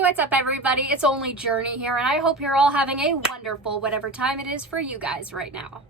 Hey, what's up everybody? It's only Journey here, and I hope you're all having a wonderful whatever time it is for you guys right now.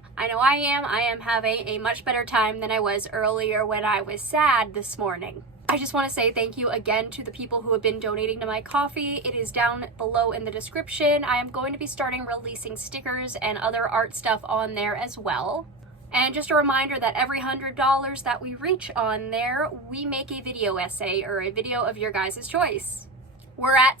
I know I am. I am having a much better time than I was earlier when I was sad this morning. I just want to say thank you again to the people who have been donating to my coffee. It is down below in the description. I am going to be starting releasing stickers and other art stuff on there as well. And just a reminder that every $100 that we reach on there, we make a video essay or a video of your guys' choice. We're at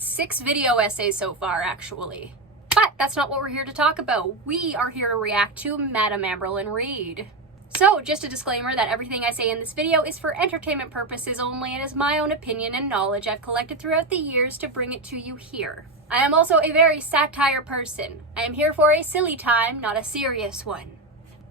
6 video essays so far, actually. But that's not what we're here to talk about. We are here to react to Madam Amberlynn read. So, just a disclaimer that everything I say in this video is for entertainment purposes only and is my own opinion and knowledge I've collected throughout the years to bring it to you here. I am also a very satire person. I am here for a silly time, not a serious one.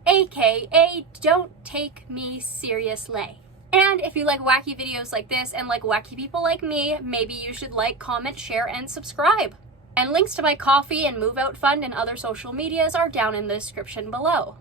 AKA, don't take me seriously. And if you like wacky videos like this and like wacky people like me, maybe you should like, comment, share, and subscribe. And links to my coffee and move out fund and other social medias are down in the description below.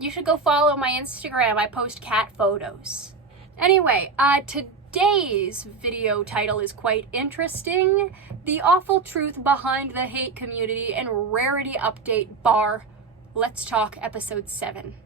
You should go follow my Instagram. I post cat photos. Anyway, today's video title is quite interesting. The awful truth behind the hate community and Rarity update bar. Let's talk episode 7.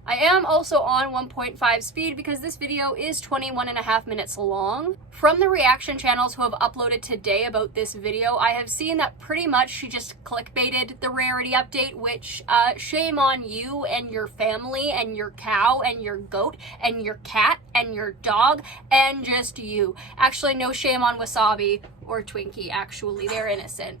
I am also on 1.5 speed because this video is 21.5 minutes long. From the reaction channels who have uploaded today about this video, I have seen that pretty much she just clickbaited the Rarity update, which shame on you and your family and your cow and your goat and your cat and your dog and just you. Actually, no shame on Wasabi or Twinkie, actually, they're innocent.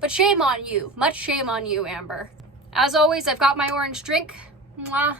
But shame on you, much shame on you, Amber. As always, I've got my orange drink. Mwah.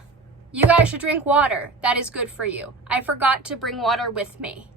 You guys should drink water. That is good for you. I forgot to bring water with me.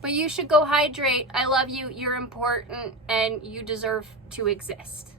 But you should go hydrate. I love you. You're important and you deserve to exist.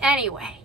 Anyway.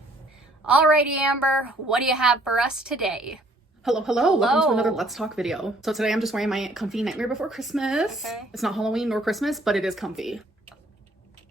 Alrighty, Amber. What do you have for us today? Hello. Welcome to another Let's Talk video. So today I'm just wearing my comfy Nightmare Before Christmas. Okay. It's not Halloween nor Christmas, but it is comfy.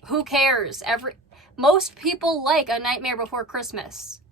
Who cares? Most people like A Nightmare Before Christmas.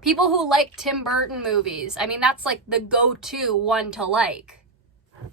People who like Tim Burton movies. I mean, that's like the go-to one to like. All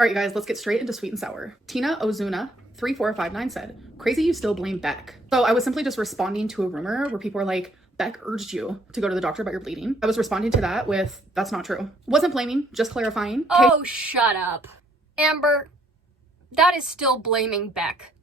right, guys, let's get straight into Sweet and Sour. Tina Ozuna 3459 said, "Crazy you still blame Beck." So I was simply just responding to a rumor where people were like, "Beck urged you to go to the doctor about your bleeding." I was responding to that with, "That's not true." Wasn't blaming, just clarifying. Oh, shut up. Amber, that is still blaming Beck.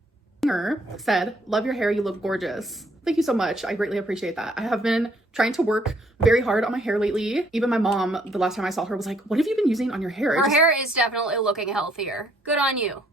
Said, "Love your hair, you look gorgeous." Thank you so much. I greatly appreciate that. I have been trying to work very hard on my hair lately. Even my mom, the last time I saw her, was like, "What have you been using on your hair?" Her hair is definitely looking healthier. Good on you.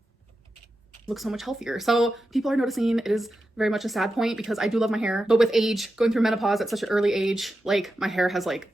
Looks so much healthier. So people are noticing. It is very much a sad point because I do love my hair, but with age, going through menopause at such an early age, like my hair has like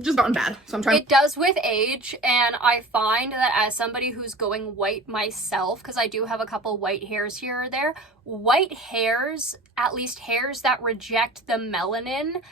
just gotten bad. So I'm trying. It does with age, and I find that as somebody who's going white myself, because I do have a couple white hairs here or there, white hairs, at least hairs that reject the melanin,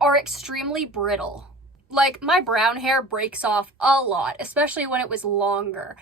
are extremely brittle. Like my brown hair breaks off a lot, especially when it was longer.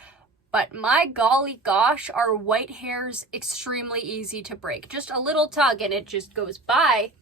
But my golly gosh, are white hairs extremely easy to break. Just a little tug and it just goes by.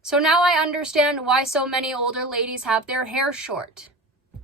So now I understand why so many older ladies have their hair short.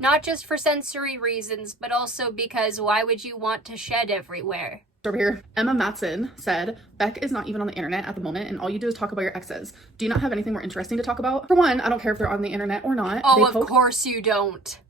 Not just for sensory reasons, but also because why would you want to shed everywhere? Over here, Emma Matson said, "Beck is not even on the internet at the moment and all you do is talk about your exes. Do you not have anything more interesting to talk about?" For one, I don't care if they're on the internet or not. Oh, of course you don't.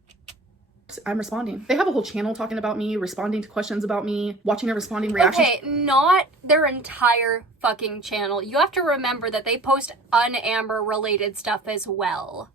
I'm responding. They have a whole channel talking about me, responding to questions about me, watching their responding reactions. Okay, not their entire fucking channel. You have to remember that they post un-Amber related stuff as well.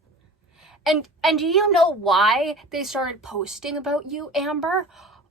And do you know why they started posting about you, Amber?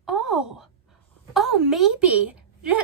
Oh, maybe,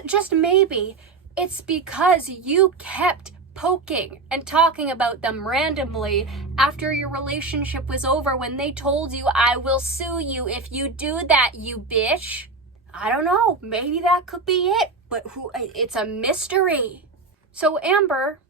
just maybe, it's because you kept poking and talking about them randomly after your relationship was over when they told you, "I will sue you if you do that, you bitch." I don't know, maybe that could be it, but it's a mystery. So Amber,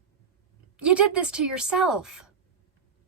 you did this to yourself.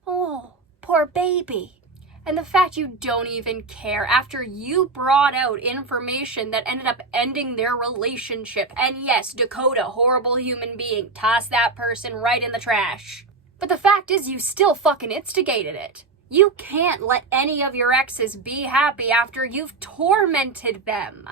Oh, poor baby. And the fact you don't even care after you brought out information that ended up ending their relationship. And yes, Dakota, horrible human being, toss that person right in the trash. But the fact is you still fucking instigated it. You can't let any of your exes be happy after you've tormented them.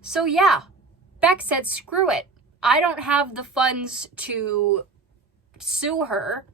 So yeah, Beck said, screw it. I don't have the funds to sue her.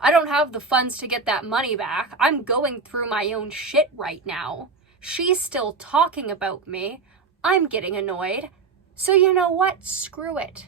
I don't have the funds to get that money back. I'm going through my own shit right now. She's still talking about me. I'm getting annoyed. So you know what? Screw it.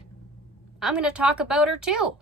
I'm going to talk about her too.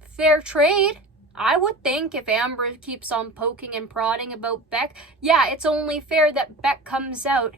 Fair trade. I would think if Amber keeps on poking and prodding about Beck, yeah, it's only fair that Beck comes out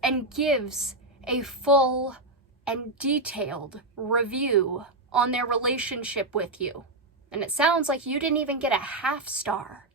and gives a full and detailed review on their relationship with you. And it sounds like you didn't even get a half star.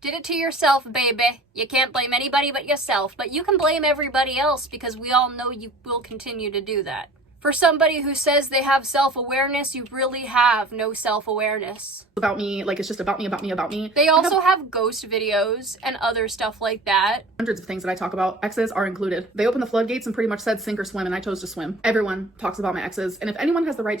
Did it to yourself, baby. You can't blame anybody but yourself, but you can blame everybody else because we all know you will continue to do that. For somebody who says they have self-awareness, you really have no self-awareness. About me, like it's just about me. They also have ghost videos and other stuff like that. Hundreds of things that I talk about. Exes are included. They opened the floodgates and pretty much said sink or swim, and I chose to swim. Everyone talks about my exes, and if anyone has the right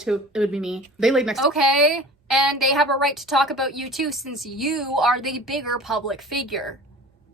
to, it would be me. They laid next. Okay, and they have a right to talk about you too, since you are the bigger public figure.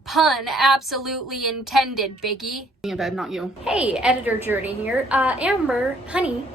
Pun absolutely intended, Biggie. Me in bed, not you. Hey, Editor Journey here. Amber, honey,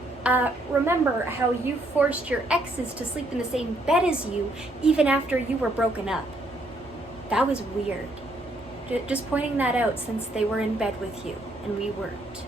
remember how you forced your exes to sleep in the same bed as you even after you were broken up? That was weird. Just pointing that out since they were in bed with you and we weren't.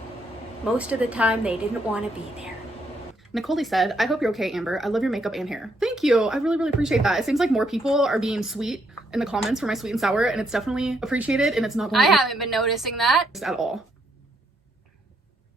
Most of the time they didn't want to be there. Nicole said, I hope you're okay, Amber. I love your makeup and hair. Thank you. I really, really appreciate that. It seems like more people are being sweet in the comments for my sweet and sour, and it's definitely appreciated, and it's not going I haven't been noticing that. at all.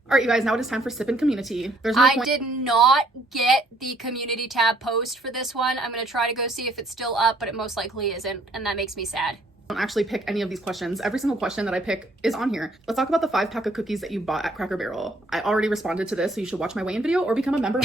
All right, you guys, now it is time for Sippin' Community. There's no I point. did not get the community tab post for this one. I'm going to try to go see if it's still up, but it most likely isn't, and that makes me sad. Don't actually pick any of these questions. Every single question that I pick is on here. Let's talk about the 5-pack of cookies that you bought at Cracker Barrel. I already responded to this, so you should watch my weigh-in video or become a member.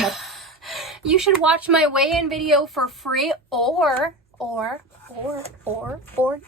You should watch my weigh-in video for free, or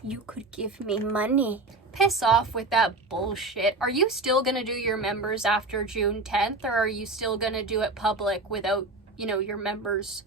you could give me money. Piss off with that bullshit. Are you still gonna do your members after June 10th, or are you still gonna do it public without, your members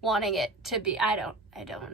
wanting it to be? I don't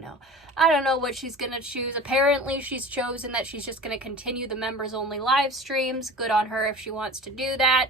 know. I don't know what she's gonna choose. Apparently she's chosen that she's just gonna continue the members only live streams. Good on her if she wants to do that.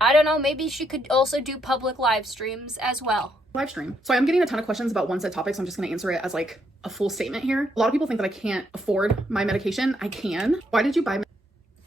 I don't know, maybe she could also do public live streams as well. Live stream. So I'm getting a ton of questions about one set topics. I'm just going to answer it as like a full statement here. A lot of people think that I can't afford my medication. I can. Why did you buy?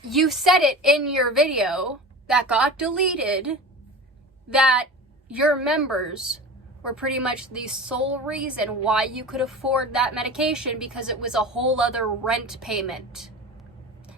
You said it in your video that got deleted that your members were pretty much the sole reason why you could afford that medication, because it was a whole other rent payment.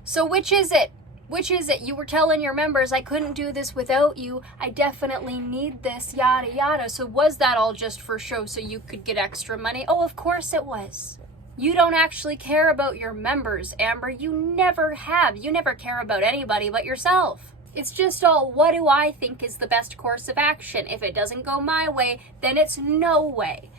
So which is it? Which is it? You were telling your members, I couldn't do this without you. I definitely need this, yada yada. So was that all just for show so you could get extra money? Oh, of course it was. You don't actually care about your members, Amber. You never have. You never care about anybody but yourself. It's just all, what do I think is the best course of action? If it doesn't go my way, then it's no way.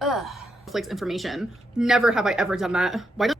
Ugh. Netflix information. Never have I ever done that. Why don't?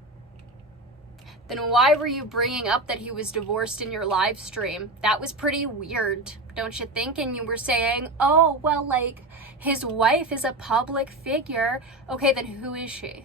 Then why were you bringing up that he was divorced in your live stream? That was pretty weird, don't you think? And you were saying, oh, well, like, his wife is a public figure. Okay, then who is she?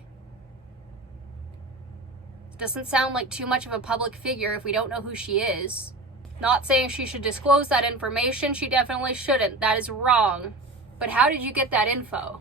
Doesn't sound like too much of a public figure if we don't know who she is. Not saying she should disclose that information. She definitely shouldn't. That is wrong. But how did you get that info?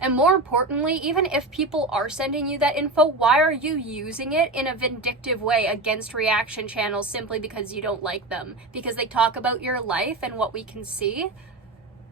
And more importantly, even if people are sending you that info, why are you using it in a vindictive way against reaction channels simply because you don't like them? Because they talk about your life and what we can see?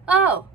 Oh,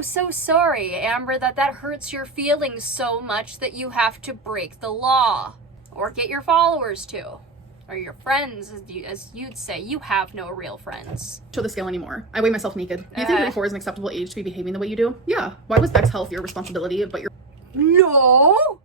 so sorry, Amber, that hurts your feelings so much that you have to break the law. Or get your followers to. Or your friends, as you'd say. You have no real friends. Show the scale anymore. I weigh myself naked. Do you think 34 is an acceptable age to be behaving the way you do? Yeah. Why was Beck's health your responsibility, but your... No!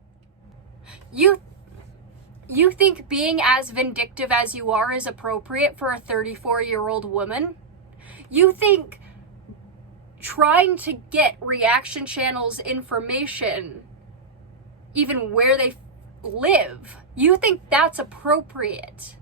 You think being as vindictive as you are is appropriate for a 34-year-old woman? You think trying to get reaction channels information, even where they live, you think that's appropriate?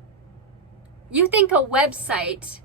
You think a website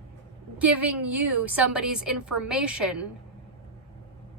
giving you somebody's information,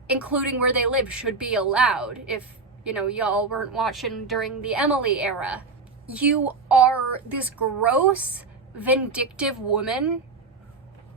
including where they live, should be allowed if, y'all weren't watching during the Emily era? You are this gross, vindictive woman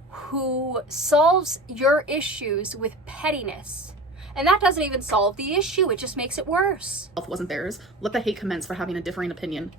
who solves your issues with pettiness. And that doesn't even solve the issue, it just makes it worse. Wasn't theirs. Let the hate commence for having a differing opinion.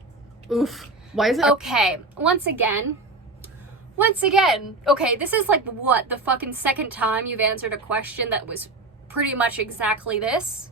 Oof. Why is it? Okay, once again, okay, this is like what, the fucking second time you've answered a question that was pretty much exactly this?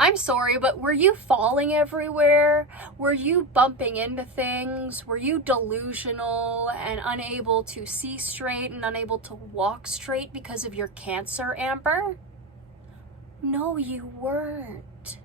I'm sorry, but were you falling everywhere? Were you bumping into things? Were you delusional and unable to see straight and unable to walk straight because of your cancer, Amber? No, you weren't.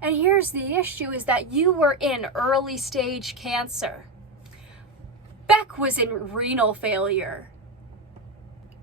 And here's the issue, is that you were in early stage cancer. Beck was in renal failure.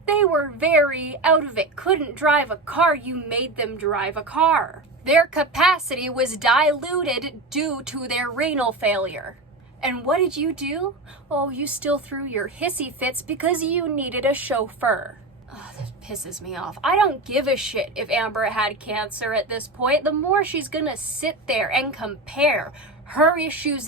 They were very out of it, couldn't drive a car. You made them drive a car. Their capacity was diluted due to their renal failure. And what did you do? Oh, you still threw your hissy fits because you needed a chauffeur. Oh, that pisses me off. I don't give a shit if Amber had cancer at this point. The more she's gonna sit there and compare her issues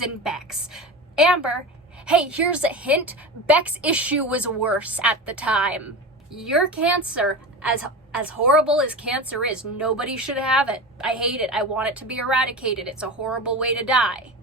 and Beck's. Amber, hey, here's a hint. Beck's issue was worse at the time. Your cancer, as horrible as cancer is, nobody should have it. I hate it. I want it to be eradicated. It's a horrible way to die.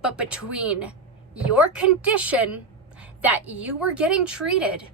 But between your condition that you were getting treated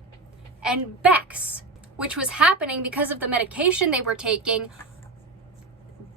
and Beck's, which was happening because of the medication they were taking,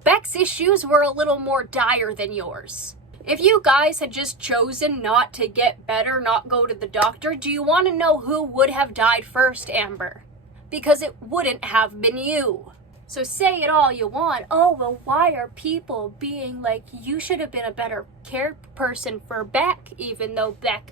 Beck's issues were a little more dire than yours. If you guys had just chosen not to get better, not go to the doctor, do you want to know who would have died first, Amber? Because it wouldn't have been you. So say it all you want. Oh, well, why are people being like, you should have been a better care person for Beck, even though Beck,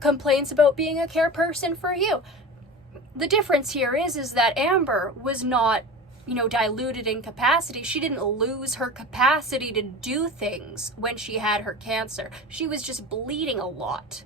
complains about being a care person for you. The difference here is that Amber was not diluted in capacity. She didn't lose her capacity to do things when she had her cancer. She was just bleeding a lot.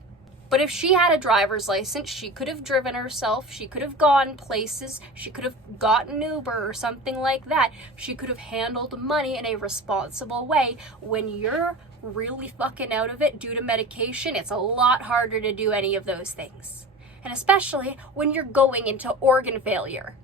But if she had a driver's license, she could have driven herself. She could have gone places. She could have gotten an Uber or something like that. She could have handled money in a responsible way. When you're really fucking out of it due to medication, it's a lot harder to do any of those things. And especially when you're going into organ failure.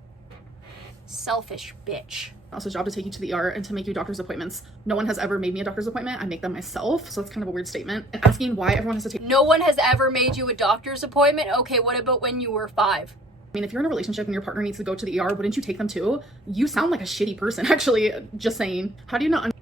Selfish bitch. It's a job to take you to the ER and to make you doctor's appointments. No one has ever made me a doctor's appointment. I make them myself, so that's kind of a weird statement. And asking why everyone has to take... No one has ever made you a doctor's appointment? Okay, what about when you were 5? I mean, if you're in a relationship and your partner needs to go to the ER, wouldn't you take them too? You sound like a shitty person, actually. Just saying. How do you not...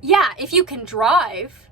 Yeah, if you can drive.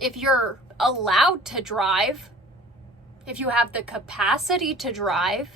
If you're allowed to drive. If you have the capacity to drive.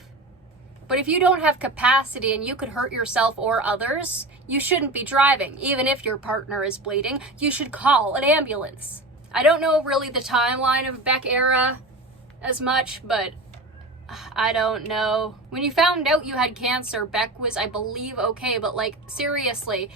But if you don't have capacity and you could hurt yourself or others, you shouldn't be driving. Even if your partner is bleeding, you should call an ambulance. I don't know really the timeline of Beck era as much, but I don't know. When you found out you had cancer, Beck was, I believe, okay, but seriously,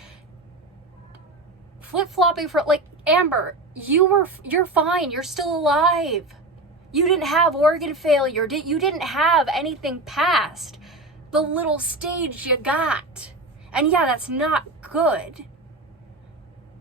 flip-flopping for, Amber, you're fine, you're still alive. You didn't have organ failure. You didn't have anything past the little stage you got. And yeah, that's not good.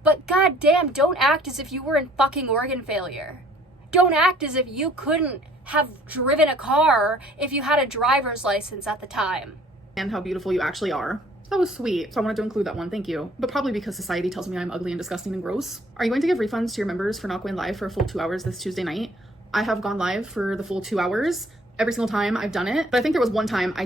But goddamn, don't act as if you were in fucking organ failure. Don't act as if you couldn't have driven a car if you had a driver's license at the time. And how beautiful you actually are. That was sweet, so I wanted to include that one, thank you. But probably because society tells me I'm ugly and disgusting and gross. Are you going to give refunds to your members for not going live for a full 2 hours this Tuesday night? I have gone live for the full 2 hours every single time I've done it. But I think there was one time I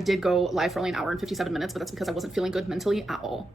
did go live for only an hour and 57 minutes, but that's because I wasn't feeling good mentally at all.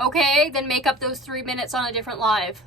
Okay, then make up those 3 minutes on a different live.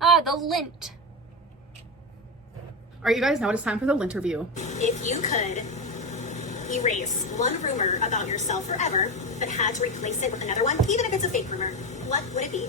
The lint. All right, you guys, now it is time for the lint review. If you could erase one rumor about yourself forever, but had to replace it with another one, even if it's a fake rumor, what would it be?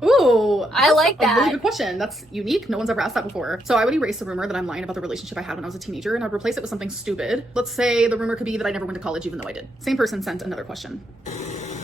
Ooh, I like that. A really good question. That's unique. No one's ever asked that before. So I would erase the rumor that I'm lying about the relationship I had when I was a teenager, and I'd replace it with something stupid. Let's say the rumor could be that I never went to college even though I did. Same person sent another question.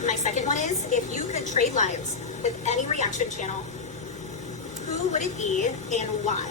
My second one is, if you could trade lives with any reaction channel, who would it be and why?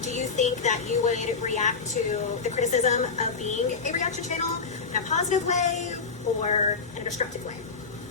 Do you think that you would react to the criticism of being a reaction channel in a positive way or in a destructive way?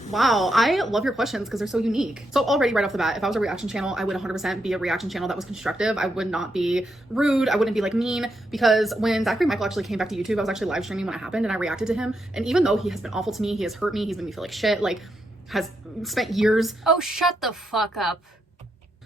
Wow, I love your questions because they're so unique. So already right off the bat, if I was a reaction channel, I would 100% be a reaction channel that was constructive. I would not be rude. I wouldn't be like mean, because when Zachary Michael actually came back to YouTube, I was actually live streaming when it happened and I reacted to him. And even though he has been awful to me, he has hurt me, he's made me feel like shit, like has spent years. Oh, shut the fuck up.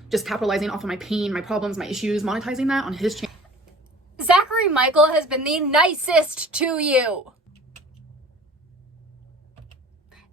Just capitalizing off of my pain, my problems, my issues, monetizing that on his channel. Zachary Michael has been the nicest to you.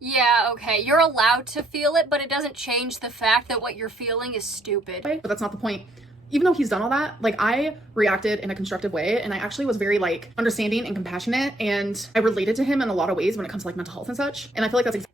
Yeah, okay, you're allowed to feel it, but it doesn't change the fact that what you're feeling is stupid. But that's not the point. Even though he's done all that, like I reacted in a constructive way and I actually was very like understanding and compassionate, and I related to him in a lot of ways when it comes to like mental health and such. And I feel like that's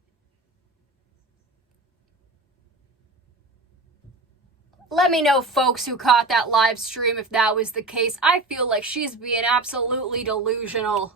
Let me know, folks who caught that live stream, if that was the case. I feel like she's being absolutely delusional.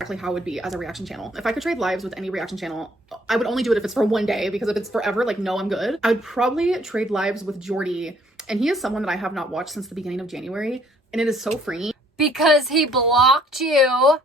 exactly how it would be as a reaction channel. If I could trade lives with any reaction channel, I would only do it if it's for one day, because if it's forever, like, no, I'm good. I would probably trade lives with Jordy, and he is someone that I have not watched since the beginning of January, and it is so freeing. Because he blocked you.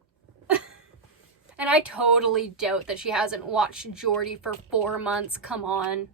And I totally doubt that she hasn't watched Jordy for 4 months. Come on.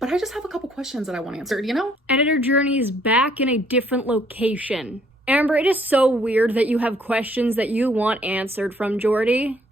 But I just have a couple questions that I want answered, you know? Editor Journey is back in a different location. Amber, it is so weird that you have questions that you want answered from Jordy.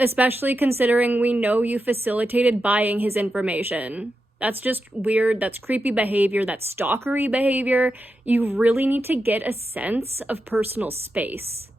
Especially considering we know you facilitated buying his information. That's just weird, that's creepy behavior, that's stalkery behavior. You really need to get a sense of personal space.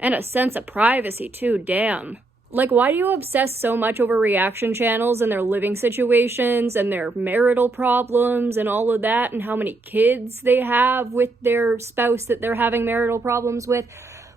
And a sense of privacy too, damn. Like, why do you obsess so much over reaction channels and their living situations and their marital problems and all of that, and how many kids they have with their spouse that they're having marital problems with?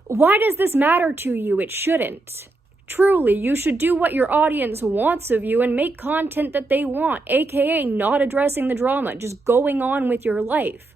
Why does this matter to you? It shouldn't. Truly, you should do what your audience wants of you and make content that they want, aka not addressing the drama, just going on with your life.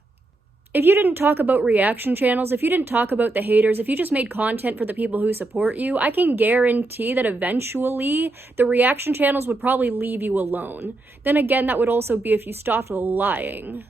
If you didn't talk about reaction channels, if you didn't talk about the haters, if you just made content for the people who support you, I can guarantee that eventually the reaction channels would probably leave you alone. Then again, that would also be if you stopped lying.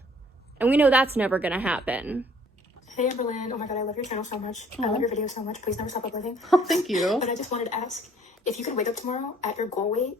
And we know that's never gonna happen. Hey Amberlynn, oh my god, I love your channel so much. I love your videos so much. Please never stop uploading. Oh, thank you. But I just wanted to ask, if you could wake up tomorrow at your goal weight,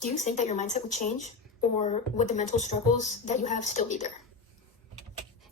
do you think that your mindset would change? Or would the mental struggles that you have still be there?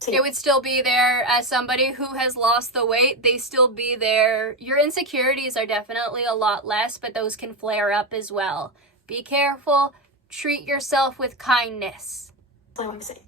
It would still be there. As somebody who has lost the weight, they still be there. Your insecurities are definitely a lot less, but those can flare up as well. Be careful. Treat yourself with kindness. That's all I wanted to say.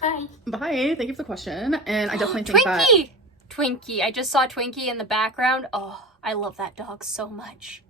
Bye. Bye, thank you for the question. And I definitely think that... Twinkie! Twinkie. I just saw Twinkie in the background. Oh, I love that dog so much.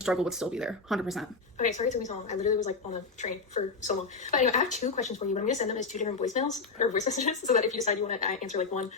struggle would still be there, 100%. Okay, sorry it took me so long. I literally was like on the train for so long. But anyway, I have two questions for you, but I'm going to send them as two different voicemails or voice messages so that if you decide you want to answer like one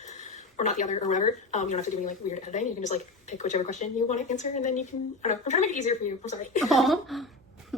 or not the other or whatever, you don't have to do any like weird editing. You can just like pick whichever question you want to answer and then you can, I don't know. I'm trying to make it easier for you. I'm sorry.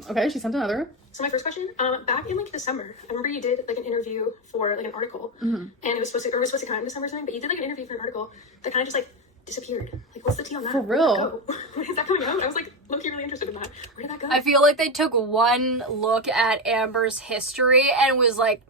Okay, she sent another. So my first question, back in like December, I remember you did like an interview for like an article and it was supposed to come out in December or something, but you did like an interview for an article that kind of just like disappeared. Like, what's the tea on that? For real? When is that coming out? I was like low-key really interested in that. Where did that go? I feel like they took one look at Amber's history and was like,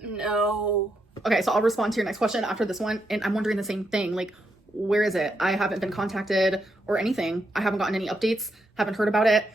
no. Okay, so I'll respond to your next question after this one, and I'm wondering the same thing. Like, where is it? I haven't been contacted or anything. I haven't gotten any updates, haven't heard about it.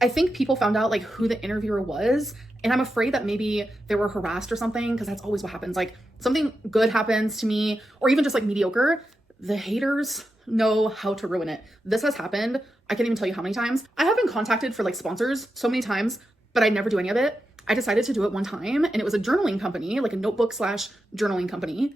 I think people found out like who the interviewer was, and I'm afraid that maybe they were harassed or something, because that's always what happens. Like, something good happens to me, or even just like mediocre, the haters know how to ruin it. This has happened. I can't even tell you how many times. I have been contacted for like sponsors so many times, but I never do any of it. I decided to do it one time, and it was a journaling company, like a notebook / journaling company.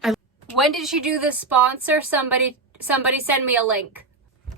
When did she do the sponsor? Somebody send me a link.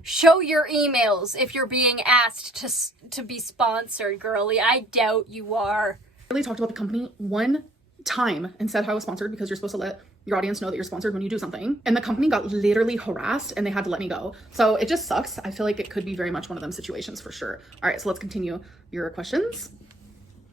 Show your emails if you're being asked to be sponsored, girly. I doubt you are. I really talked about the company one time and said how I was sponsored, because you're supposed to let your audience know that you're sponsored when you do something. And the company got literally harassed and they had to let me go. So it just sucks. I feel like it could be very much one of them situations for sure. All right, so let's continue your questions.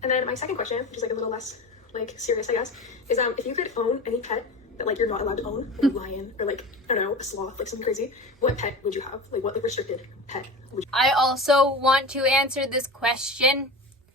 And then my second question, which is like a little less like serious, I guess, is if you could own any pet that like you're not allowed to own, like a lion or like, I don't know, a sloth, like something crazy, what pet would you have? Like what like restricted pet would you I also want to answer this question.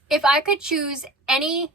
If I could choose any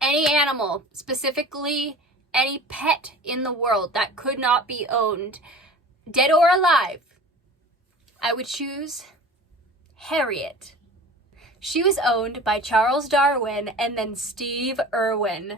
animal, specifically any pet in the world that could not be owned, dead or alive, I would choose Harriet. She was owned by Charles Darwin and then Steve Irwin.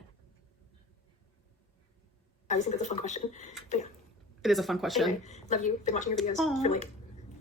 I always think that's a fun question. But yeah. It is a fun question. Anyway, love you. Been watching your videos for like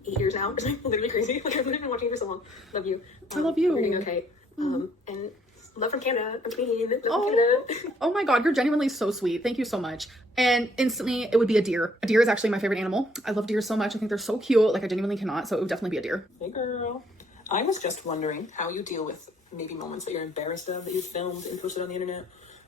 8 years now. It's like literally crazy. Like I've literally been watching you for so long. Love you. I love you. You're doing okay. And love from Canada. I'm Queen. Love from Canada. Oh my god, you're genuinely so sweet. Thank you so much. And instantly, it would be a deer. A deer is actually my favorite animal. I love deer so much. I think they're so cute. Like, I genuinely cannot. So it would definitely be a deer. Hey girl. I was just wondering how you deal with maybe moments that you're embarrassed of that you filmed and posted on the internet.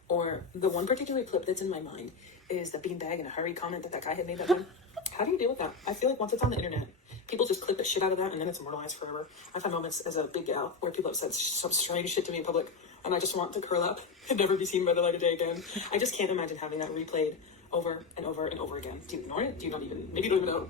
Or the one particular clip that's in my mind is the beanbag in a hurry comment that guy had made that time. How do you deal with that? I feel like once it's on the internet, people just clip the shit out of that and then it's immortalized forever. I've had moments as a big gal where people have said some strange shit to me in public and I just want to curl up and never be seen by the light of day again. I just can't imagine having that replayed over and over and over again. Do you ignore it? Do you not even, maybe you don't even know.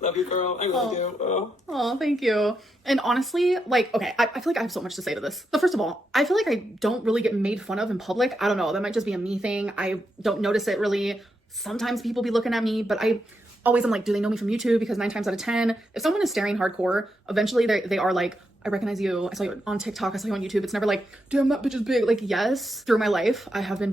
Love you, girl. I really do. Oh, thank you. And honestly, like, okay, I feel like I have so much to say to this. But first of all, I feel like I don't really get made fun of in public. I don't know. That might just be a me thing. I don't notice it really. Sometimes people be looking at me, but I always am like, do they know me from YouTube? Because 9 times out of 10, if someone is staring hardcore, eventually they are like, I recognize you. I saw you on TikTok. I saw you on YouTube. It's never like, damn, that bitch is big. Like, yes, through my life, I have been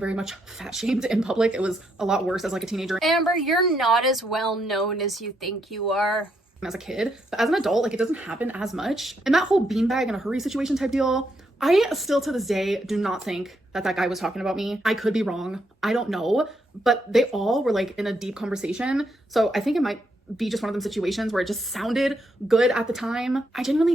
very much fat shamed in public. It was a lot worse as like a teenager. Amber, you're not as well known as you think you are. As a kid, but as an adult, like, it doesn't happen as much. And that whole beanbag in a hurry situation type deal, I still to this day do not think that guy was talking about me. I could be wrong. I don't know, but they all were like in a deep conversation. So I think it might be just one of them situations where it just sounded good at the time. I genuinely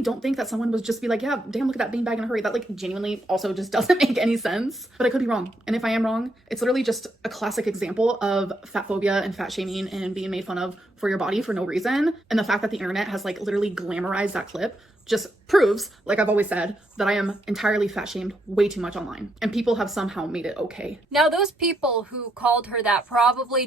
don't think that someone would just be like, yeah, damn, look at that beanbag in a hurry. That like genuinely also just doesn't make any sense, but I could be wrong. And if I am wrong, it's literally just a classic example of fat phobia and fat shaming and being made fun of for your body for no reason. And the fact that the internet has like literally glamorized that clip just proves, like I've always said, that I am entirely fat shamed way too much online. And people have somehow made it okay. Now, those people who called her that probably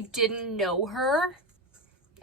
didn't know her.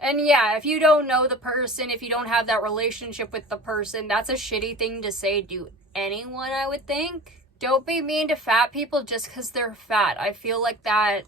And yeah, if you don't know the person, if you don't have that relationship with the person, that's a shitty thing to say to anyone, I would think. Don't be mean to fat people just because they're fat. I feel like that's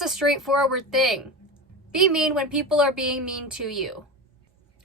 a straightforward thing. Be mean when people are being mean to you.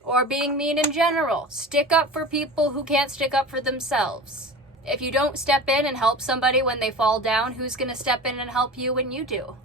Or being mean in general. Stick up for people who can't stick up for themselves. If you don't step in and help somebody when they fall down, who's going to step in and help you when you do?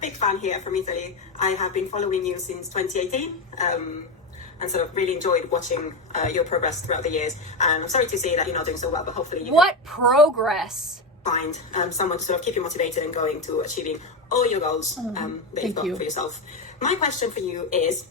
Big fan here from Italy. I have been following you since 2018 and sort of really enjoyed watching your progress throughout the years. And I'm sorry to see that you're not doing so well, but hopefully you What progress? find someone to sort of keep you motivated and going to achieving all your goals that you've got for yourself. My question for you is,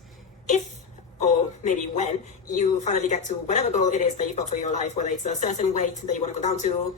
if or maybe when you finally get to whatever goal it is that you've got for your life, whether it's a certain weight that you want to go down to,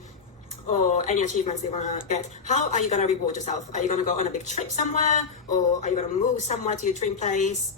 or any achievements you want to get, how are you going to reward yourself? Are you going to go on a big trip somewhere, or are you going to move somewhere to your dream place?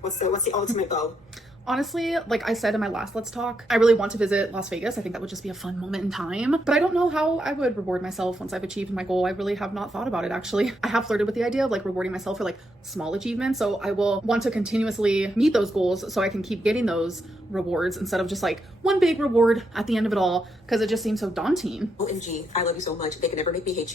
What's the ultimate goal? Honestly, like I said in my last Let's Talk, I really want to visit Las Vegas. I think that would just be a fun moment in time. But I don't know how I would reward myself once I've achieved my goal. I really have not thought about it, actually. I have flirted with the idea of like rewarding myself for like small achievements. So I will want to continuously meet those goals so I can keep getting those rewards instead of just like one big reward at the end of it all, because it just seems so daunting. OMG, I love you so much. They can never make me hate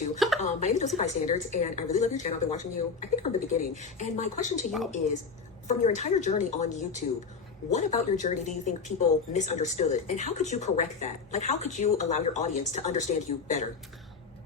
you. My name is Josie Bystanders, and I really love your channel. I've been watching you, I think, from the beginning. And my question to you is, from your entire journey on YouTube, what about your journey do you think people misunderstood? And how could you correct that? Like, how could you allow your audience to understand you better?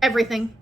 Everything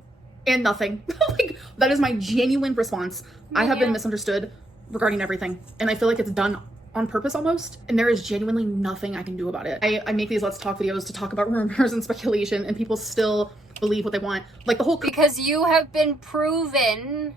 and nothing. Like, that is my genuine response. I have been misunderstood regarding everything. And I feel like it's done on purpose almost. And there is genuinely nothing I can do about it. I make these Let's Talk videos to talk about rumors and speculation, and people still believe what they want. Like the whole... Because you have been proven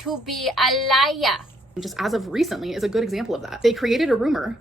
to be a liar. Just as of recently is a good example of that. They created a rumor.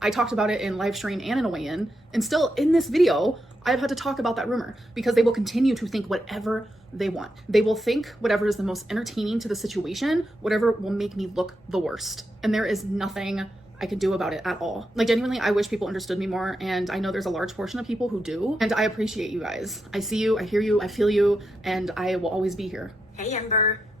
I talked about it in live stream and in a weigh-in, and still in this video, I've had to talk about that rumor because they will continue to think whatever they want. They will think whatever is the most entertaining to the situation, whatever will make me look the worst. And there is nothing I can do about it at all. Like, genuinely, I wish people understood me more, and I know there's a large portion of people who do, and I appreciate you guys. I see you, I hear you, I feel you, and I will always be here. Hey Amber,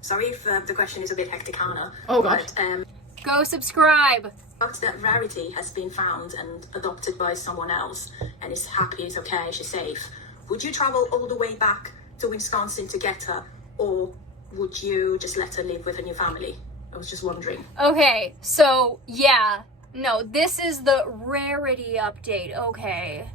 sorry if the question is a bit hectic, Anna. Oh gosh. But, Go subscribe. that Rarity has been found and adopted by someone else and is happy, it's okay, she's safe. Would you travel all the way back to Wisconsin to get her, or would you just let her live with her new family? I was just wondering. Okay, so yeah, No, this is the Rarity update, okay.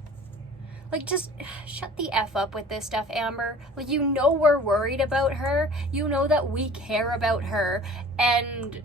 Like, just shut the F up with this stuff, Amber. Like, you know we're worried about her. You know that we care about her. And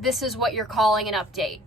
this is what you're calling an update.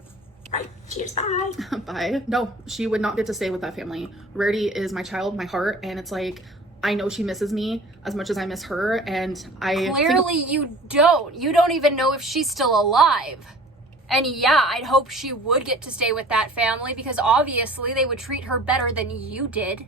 Right. Cheers. Bye. Bye. No, she would not get to stay with that family. Rarity is my child, my heart, and it's like, I know she misses me as much as I miss her, and I... Clearly you don't. You don't even know if she's still alive. And yeah, I'd hope she would get to stay with that family because obviously they would treat her better than you did.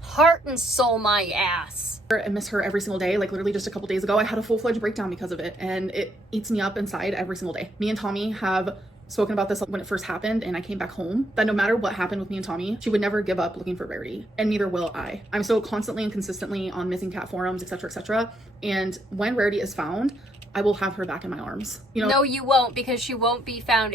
Heart and soul my ass. I miss her every single day. Like literally just a couple days ago, I had a full-fledged breakdown because of it, and it eats me up inside every single day. Me and Tommy have spoken about this when it first happened and I came back home, that no matter what happened with me and Tommy, she would never give up looking for Rarity, and neither will I. I'm so constantly and consistently on missing cat forums, etc., etc. And when Rarity is found, I will have her back in my arms. You know? No, you won't, because she won't be found.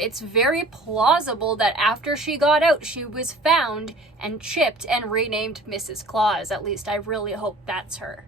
It's very plausible that after she got out, she was found and chipped and renamed Mrs. Claus. At least I really hope that's her.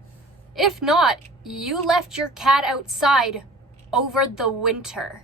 If not, you left your cat outside over the winter.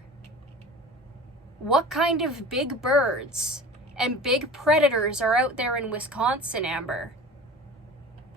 What kind of big birds and big predators are out there in Wisconsin, Amber?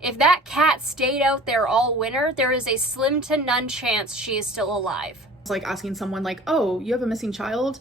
If that cat stayed out there all winter, there is a slim to none chance she is still alive. It's like asking someone like, oh, you have a missing child?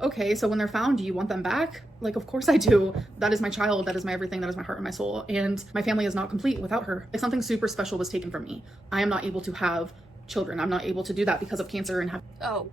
Okay, so when they're found, do you want them back? Like, of course I do. That is my child. That is my everything. That is my heart and my soul. And my family is not complete without her. Like, something super special was taken from me. I am not able to have children. I'm not able to do that because of cancer and have... Oh,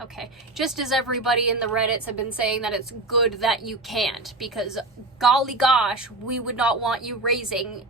okay. Just as everybody in the Reddits have been saying that it's good that you can't, because golly gosh, we would not want you raising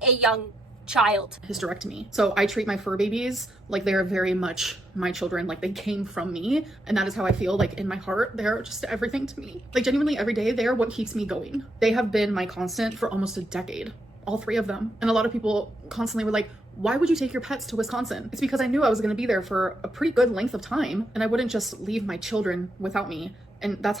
a young child. Hysterectomy. So I treat my fur babies like they're very much my children, like they came from me, and that is how I feel. Like in my heart, they're just everything to me. Like genuinely every day, they're what keeps me going. They have been my constant for almost a decade, all three of them. And a lot of people constantly were like, why would you take your pets to Wisconsin? It's because I knew I was going to be there for a pretty good length of time, and I wouldn't just leave my children without me. And that's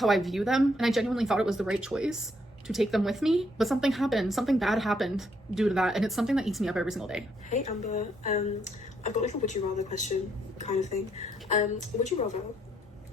how I view them. And I genuinely thought it was the right choice to take them with me, but something happened. Something bad happened due to that, and it's something that eats me up every single day. Hey Amber, I've got like a would you rather question kind of thing. Would you rather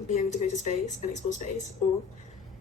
be able to go to space and explore space, or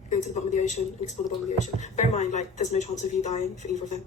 go to the bottom of the ocean and explore the bottom of the ocean? Bear in mind, like, there's no chance of you dying for either of them.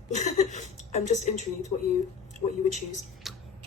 I'm just intrigued what you would choose.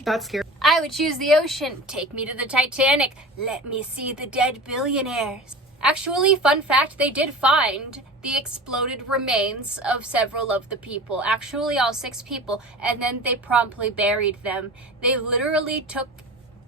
That's scary. I would choose the ocean. Take me to the Titanic. Let me see the dead billionaires. Actually, fun fact, they did find the exploded remains of several of the people. Actually, all 6 people. And then they promptly buried them. They literally took,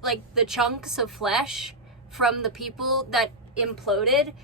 like, the chunks of flesh from the people that exploded,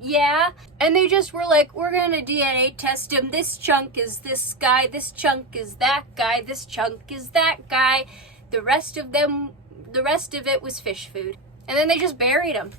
yeah. And they just were like, we're gonna DNA test him. This chunk is this guy. This chunk is that guy. This chunk is that guy. The rest of it was fish food. And then they just buried him.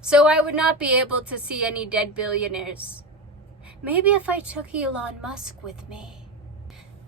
So I would not be able to see any dead billionaires. Maybe if I took Elon Musk with me.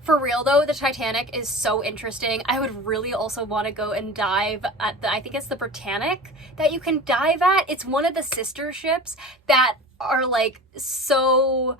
For real though, the Titanic is so interesting. I would really also want to go and dive at I think it's the Britannic that you can dive at. It's one of the sister ships that are like so,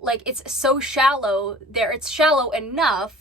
like it's so shallow there. It's shallow enough.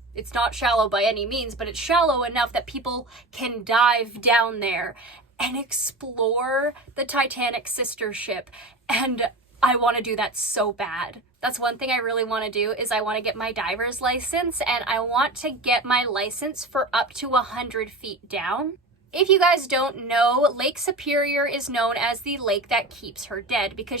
It's not shallow by any means, but it's shallow enough that people can dive down there and explore the Titanic sister ship. And I want to do that so bad. That's one thing I really want to do, is I want to get my diver's license, and I want to get my license for up to 100 feet down. If you guys don't know, Lake Superior is known as the lake that keeps her dead because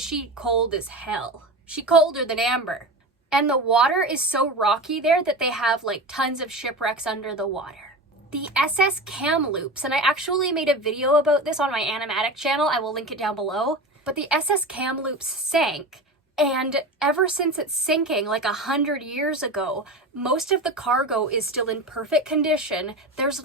she cold as hell. She colder than Amber. And the water is so rocky there that they have like tons of shipwrecks under the water. The SS Kamloops, and I actually made a video about this on my animatic channel. I will link it down below. But the SS Kamloops sank, and ever since it's sinking like 100 years ago, most of the cargo is still in perfect condition. There's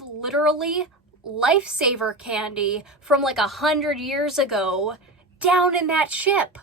literally lifesaver candy from like 100 years ago down in that ship.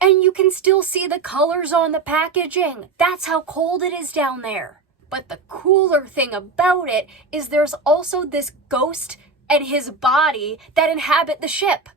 And you can still see the colors on the packaging. That's how cold it is down there. But the cooler thing about it is there's also this ghost and his body that inhabit the ship.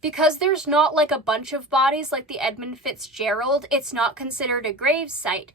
Because there's not like a bunch of bodies like the Edmund Fitzgerald, it's not considered a grave site.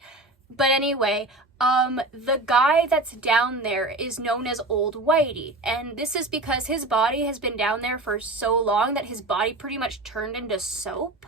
But anyway, the guy that's down there is known as Old Whitey, and this is because his body has been down there for so long that his body pretty much turned into soap.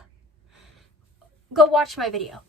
Go watch my video.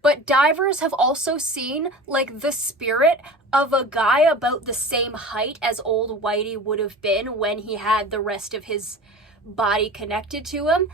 But divers have also seen, like, the spirit of a guy about the same height as Old Whitey would have been when he had the rest of his body connected to him.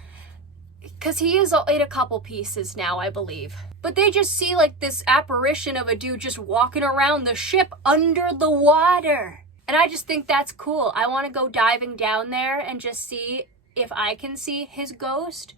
Because he is in a couple pieces now, I believe. But they just see, like, this apparition of a dude just walking around the ship under the water. And I just think that's cool. I want to go diving down there and just see if I can see his ghost.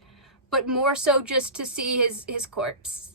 But more so just to see his corpse.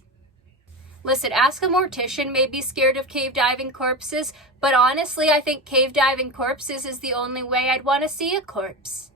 Listen, ask a mortician may be scared of cave diving corpses, but honestly, I think cave diving corpses is the only way I'd want to see a corpse.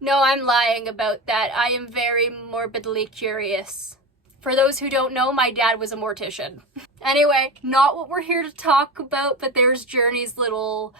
No, I'm lying about that. I am very morbidly curious. For those who don't know, my dad was a mortician. Anyway, not what we're here to talk about, but there's Journey's little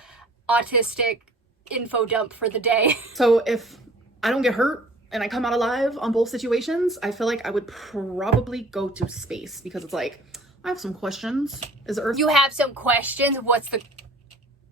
autistic info dump for the day. So if I don't get hurt and I come out alive on both situations, I feel like I would probably go to space, because it's like, I have some questions. Is the Earth You have some questions? What's the...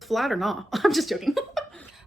flat or not? I'm just joking.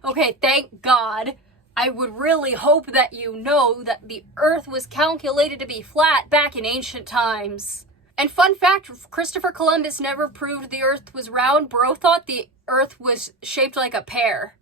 Okay, thank God. I would really hope that you know that the Earth was calculated to be flat back in ancient times. And fun fact, Christopher Columbus never proved the Earth was round. Bro thought the Earth was shaped like a pear.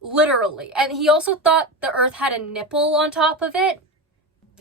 Literally. And he also thought the Earth had a nipple on top of it.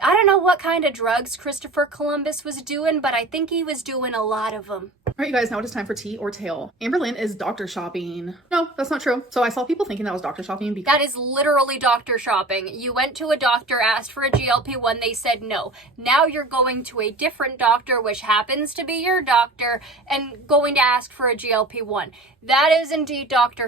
I don't know what kind of drugs Christopher Columbus was doing, but I think he was doing a lot of them. All right, you guys, now it is time for tea or tail. Amberlynn is doctor shopping. No, that's not true. So I saw people thinking that was doctor shopping because... That is literally doctor shopping. You went to a doctor, asked for a GLP-1, they said no. Now you're going to a different doctor, which happens to be your doctor, and going to ask for a GLP-1. That is indeed doctor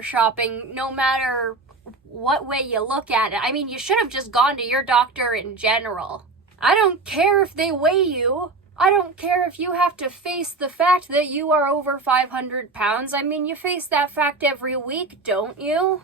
shopping, no matter what way you look at it. I mean, you should have just gone to your doctor in general. I don't care if they weigh you. I don't care if you have to face the fact that you are over 500 pounds. I mean, you face that fact every week, don't you?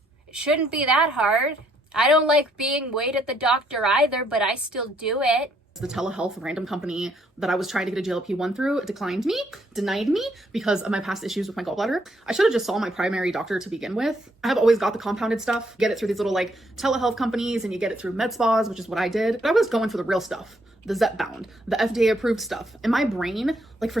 It shouldn't be that hard. I don't like being weighed at the doctor either, but I still do it. The telehealth random company that I was trying to get a GLP-1 through denied me because of my past issues with my gallbladder. I should have just saw my primary doctor to begin with. I have always got the compounded stuff, get it through these little like telehealth companies, and you get it through med spas, which is what I did. But I was going for the real stuff, the Zepbound, the FDA approved stuff. And my brain, like for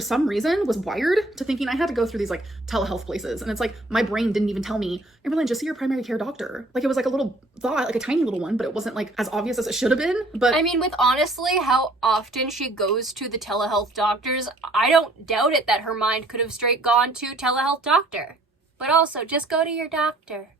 some reason, was wired to thinking I had to go through these like telehealth places. And it's like, my brain didn't even tell me, Amberlynn, just see your primary care doctor. Like it was like a little thought, like a tiny little one, but it wasn't like as obvious as it should have been. But I mean, with honestly how often she goes to the telehealth doctors, I don't doubt it that her mind could have straight gone to telehealth doctor. But also, just go to your doctor.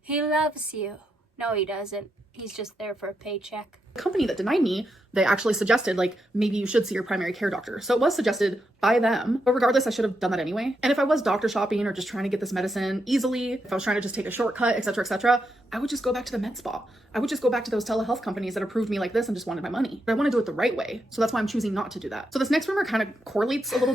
He loves you. No, he doesn't. He's just there for a paycheck. The company that denied me, they actually suggested like maybe you should see your primary care doctor. So it was suggested by them, but regardless, I should have done that anyway. And if I was doctor shopping or just trying to get this medicine easily, if I was trying to just take a shortcut, etc., I would just go back to the med spa. I would just go back to those telehealth companies that approved me like this and just wanted my money. But I want to do it the right way. So that's why I'm choosing not to do that. So this next rumor kind of correlates a little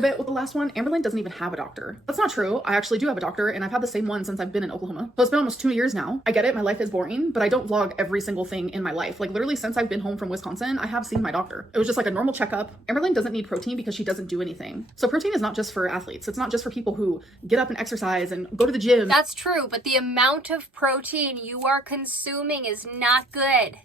bit with the last one. Amberlynn doesn't even have a doctor. That's not true. I actually do have a doctor, and I've had the same one since I've been in Oklahoma. So it's been almost 2 years now. I get it. My life is boring, but I don't vlog every single thing in my life. Like literally since I've been home from Wisconsin, I have seen my doctor. It was just like a normal checkup. Amberlynn doesn't need protein because she doesn't do anything. So protein is not just for athletes. It's not just for people who get up and exercise and go to the gym. That's true, but the amount of protein you are consuming is not good.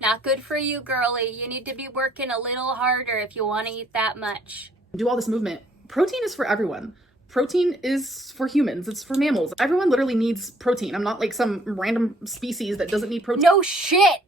Not good for you, girly. You need to be working a little harder if you want to eat that much. Do all this movement. Protein is for everyone. Protein is for humans. It's for mammals. Everyone literally needs protein. I'm not like some random species that doesn't need protein. No shit!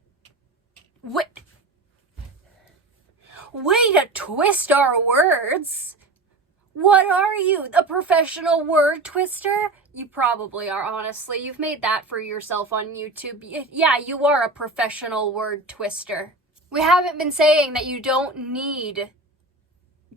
Way to twist our words. What are you, a professional word twister? You probably are, honestly. You've made that for yourself on YouTube. Yeah, you are a professional word twister. We haven't been saying that you don't need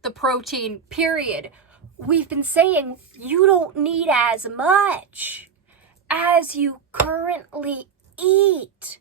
the protein, period. We've been saying you don't need as much as you currently eat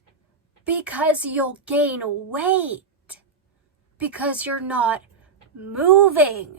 because you'll gain weight. Because you're not moving.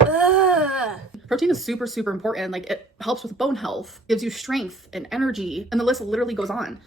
Ugh. Protein is super, super important. Like it helps with bone health, gives you strength and energy, and the list literally goes on.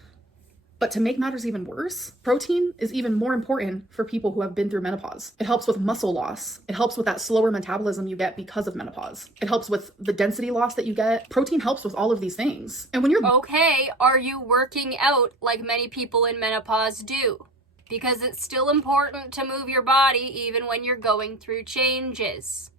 But to make matters even worse, protein is even more important for people who have been through menopause. It helps with muscle loss. It helps with that slower metabolism you get because of menopause. It helps with the density loss that you get. Protein helps with all of these things. And when you're okay, are you working out like many people in menopause do? Because it's still important to move your body even when you're going through changes.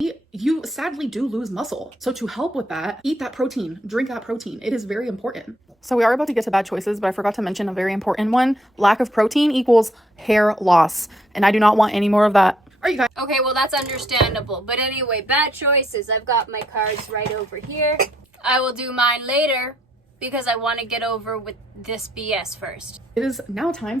You sadly do lose muscle. So to help with that, eat that protein, drink that protein. It is very important. So we are about to get to bad choices, but I forgot to mention a very important one. Lack of protein equals hair loss. And I do not want any more of that. All right, you guys. Okay, well, that's understandable. But anyway, bad choices. I've got my cards right over here. I will do mine later because I want to get over with this BS first. It is now time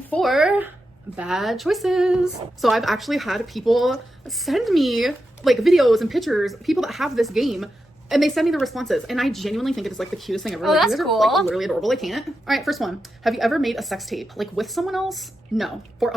for bad choices. So I've actually had people send me like videos and pictures, people that have this game, and they send me the responses, and I genuinely think it is like the cutest thing ever. Oh, like, that's you guys cool. are like literally adorable. I can't. All right, first one. Have you ever made a sex tape like with someone else? No. For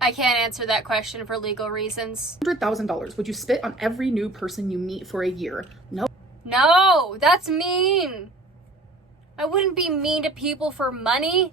I can't answer that question for legal reasons. $100,000, would you spit on every new person you meet for a year? No. No, that's mean. I wouldn't be mean to people for money.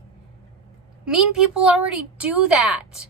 Mean people already do that.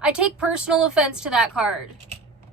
I take personal offense to that card.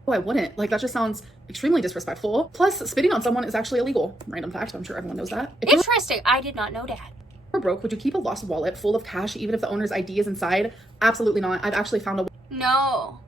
Oh, I wouldn't. Like, that just sounds extremely disrespectful. Plus, spitting on someone is actually illegal. Random fact, I'm sure everyone knows that. If Interesting. I did not know that. you're broke, would you keep a lost wallet full of cash even if the owner's ID is inside? Absolutely not. I've actually found a... No.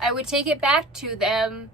I would take it back to them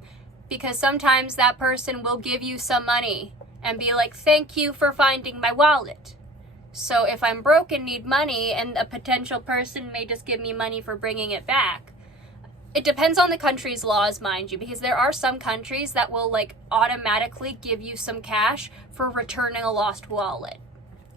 because sometimes that person will give you some money and be like, thank you for finding my wallet. So if I'm broke and need money and a potential person may just give me money for bringing it back, it depends on the country's laws, mind you, because there are some countries that will like automatically give you some cash for returning a lost wallet.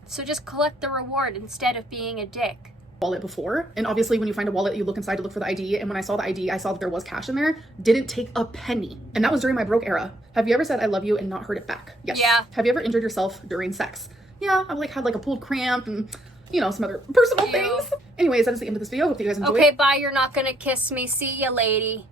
So just collect the reward instead of being a dick. Wallet before, and obviously when you find a wallet you look inside to look for the ID, and when I saw the ID I saw that there was cash in there. Didn't take a penny, and that was during my broke era. Have you ever said I love you and not heard it back? Yes. Yeah. Have you ever injured yourself during sex? Yeah, I've like had like a pulled cramp and you know some other personal Ew. things. Anyways, that is the end of this video. Hope you guys enjoyed. Okay, bye. You're not gonna kiss me. See ya, lady.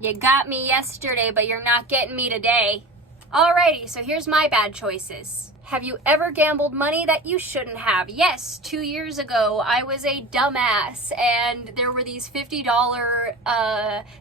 You got me yesterday, but you're not getting me today. Alrighty, so here's my bad choices. Have you ever gambled money that you shouldn't have? Yes, 2 years ago, I was a dumbass, and there were these $50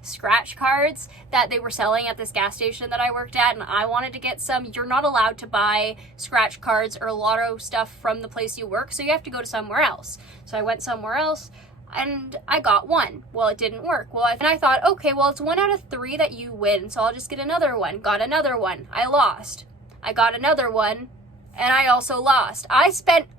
scratch cards that they were selling at this gas station that I worked at, and I wanted to get some. You're not allowed to buy scratch cards or lotto stuff from the place you work, so you have to go to somewhere else. So I went somewhere else, and I got one. Well, it didn't work. Well, and I thought, okay, well, it's 1 out of 3 that you win, so I'll just get another one. Got another one. I lost. I got another one, and I also lost. I spent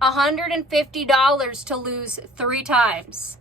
$150 to lose 3 times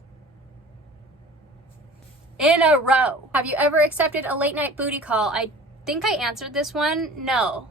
in a row. Have you ever accepted a late night booty call? I think I answered this one. No.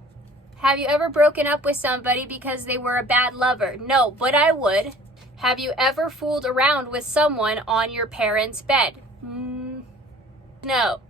Have you ever broken up with somebody because they were a bad lover? No, but I would. Have you ever fooled around with someone on your parents' bed? No.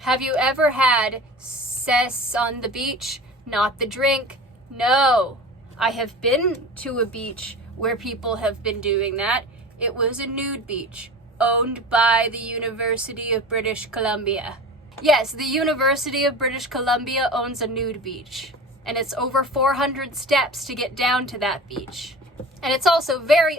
Have you ever had sex on the beach? Not the drink. No. I have been to a beach where people have been doing that. It was a nude beach owned by the University of British Columbia. Yes, the University of British Columbia owns a nude beach. And it's over 400 steps to get down to that beach. And it's also very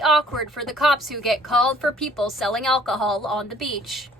awkward for the cops who get called for people selling alcohol on the beach.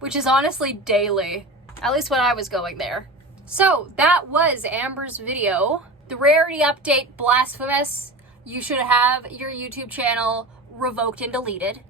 Which is honestly daily. At least when I was going there. So, that was Amber's video. The Rarity update, blasphemous. You should have your YouTube channel revoked and deleted.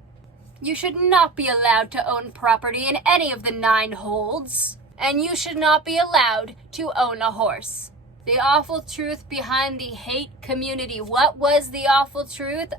You should not be allowed to own property in any of the 9 holds. And you should not be allowed to own a horse. The awful truth behind the hate community. What was the awful truth?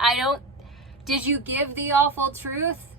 Did you give the awful truth?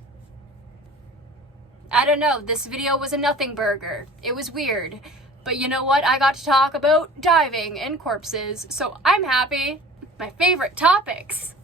I don't know. This video was a nothing burger. It was weird. But you know what? I got to talk about diving and corpses. So I'm happy. My favorite topics.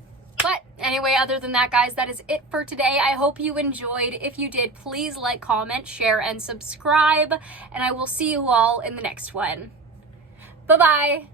But anyway, other than that, guys, that is it for today. I hope you enjoyed. If you did, please like, comment, share, and subscribe. And I will see you all in the next one. Bye-bye.